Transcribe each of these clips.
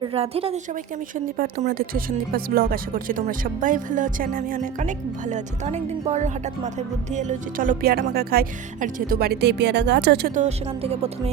রাধে রাধে সবাইকে, আমি সন্দীপা। তোমরা দেখছো সন্দীপাস ব্লগ। আশা করছি তোমরা সবাই ভালো আছেন। আমি অনেক অনেক ভালো আছি। তো অনেকদিন পর হঠাৎ মাথায় বুদ্ধি এলো যে চলো পেয়ারা মাখা খাই। আর যেহেতু বাড়িতে এই পেয়ারা গাছ আছে, তো সেখান থেকে প্রথমে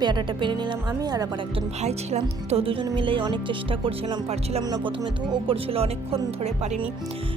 পেয়ারাটা পেরে নিলাম। আমি আর আবার একজন ভাই ছিলাম, তো দুজন মিলেই অনেক চেষ্টা করছিলাম, পারছিলাম না। প্রথমে তো ও করছিল, অনেকক্ষণ ধরে পারিনি।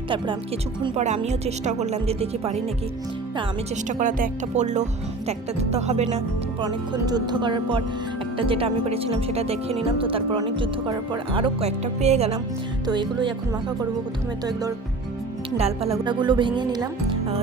তারপর আমি কিছুক্ষণ পর আমিও চেষ্টা করলাম যে দেখি পারি নাকি। আমি চেষ্টা করাতে একটা পড়লো, তো একটাতে তো হবে না। তারপর অনেকক্ষণ যুদ্ধ করার পর একটা যেটা আমি পেরেছিলাম সেটা দেখে নিলাম। তো তারপর অনেক যুদ্ধ করার পর আরও কয়েকটা পেয়ে গেলাম। তো এগুলোই এখন মাখা করব। প্রথমে তো একদম ডালপালাগুলো ভেঙে নিলাম,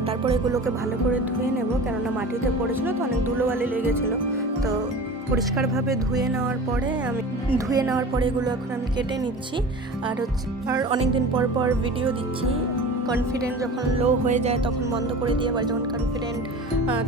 তারপর এগুলোকে ভালো করে ধুয়ে নেব, কেননা মাটিতে পড়েছিল তো অনেক ধুলোবালি লেগেছিল। তো পরিষ্কারভাবে ধুয়ে নেওয়ার পরে এগুলো এখন আমি কেটে নিচ্ছি। আর অনেক দিন পর পর ভিডিও দিচ্ছি। কনফিডেন্ট যখন লো হয়ে যায় তখন বন্ধ করে দিয়ে, আবার যখন কনফিডেন্ট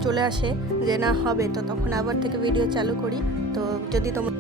চলে আসে যে না হবে, তো তখন আবার থেকে ভিডিও চালু করি। তো যদি তোমরা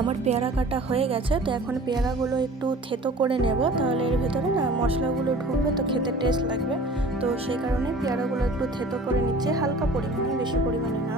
আমার পেয়ারা কাটা হয়ে গেছে, তো এখন পেয়ারাগুলো একটু থেতো করে নেব, তাহলে এর ভেতরে না মশলাগুলো ঢুকবে, তো খেতে টেস্ট লাগবে। তো সেই কারণে পেয়ারাগুলো একটু থেতো করে নিচ্ছে, হালকা পরিমাণে, বেশি পরিমাণে না।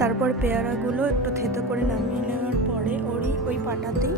তারপর পেয়ারাগুলো একটু থেতো করে নামিয়ে নেওয়ার পরে ওই পাটাতেই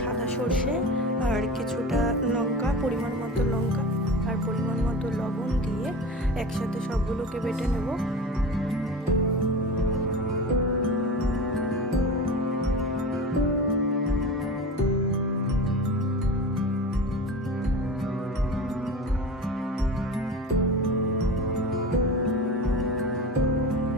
সাদা সর্ষে আর কিছুটা লঙ্কা, পরিমাণ মতো লঙ্কা আর পরিমাণ মতো লবণ দিয়ে একসাথে সবগুলোকে বেটে নেব।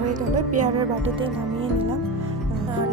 হয়ে গেলে পেয়ারার বাটিতে নামিয়ে নিলাম।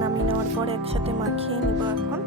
নামিয়ে নেওয়ার পর একসাথে মাখিয়ে নিব। এখন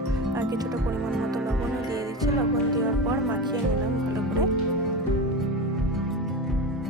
কিছুটা পরিমাণ মতো লবণও দিয়ে দিচ্ছি। লবণ দেওয়ার পর মাখিয়ে নিলাম ভালো করে।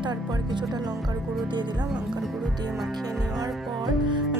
তারপর কিছুটা লঙ্কার গুঁড়ো দিয়ে দিলাম। লঙ্কার গুঁড়ো দিয়ে মাখিয়ে নেওয়ার পর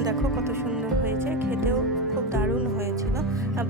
দেখো কত সুন্দর হয়েছে, খেতেও খুব দারুণ হয়েছিল।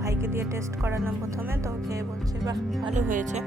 ভাইকে দিয়ে টেস্ট করালাম প্রথমে, তো খেয়ে বলছে বাহ ভালো হয়েছে।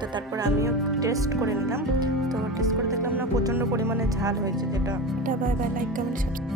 তো তারপর আমিও টেস্ট করে নিলাম। তো টেস্ট করে দেখলাম না প্রচণ্ড পরিমাণে ঝাল হয়েছে। যেটা বাই বাই, লাইক কমেন্ট।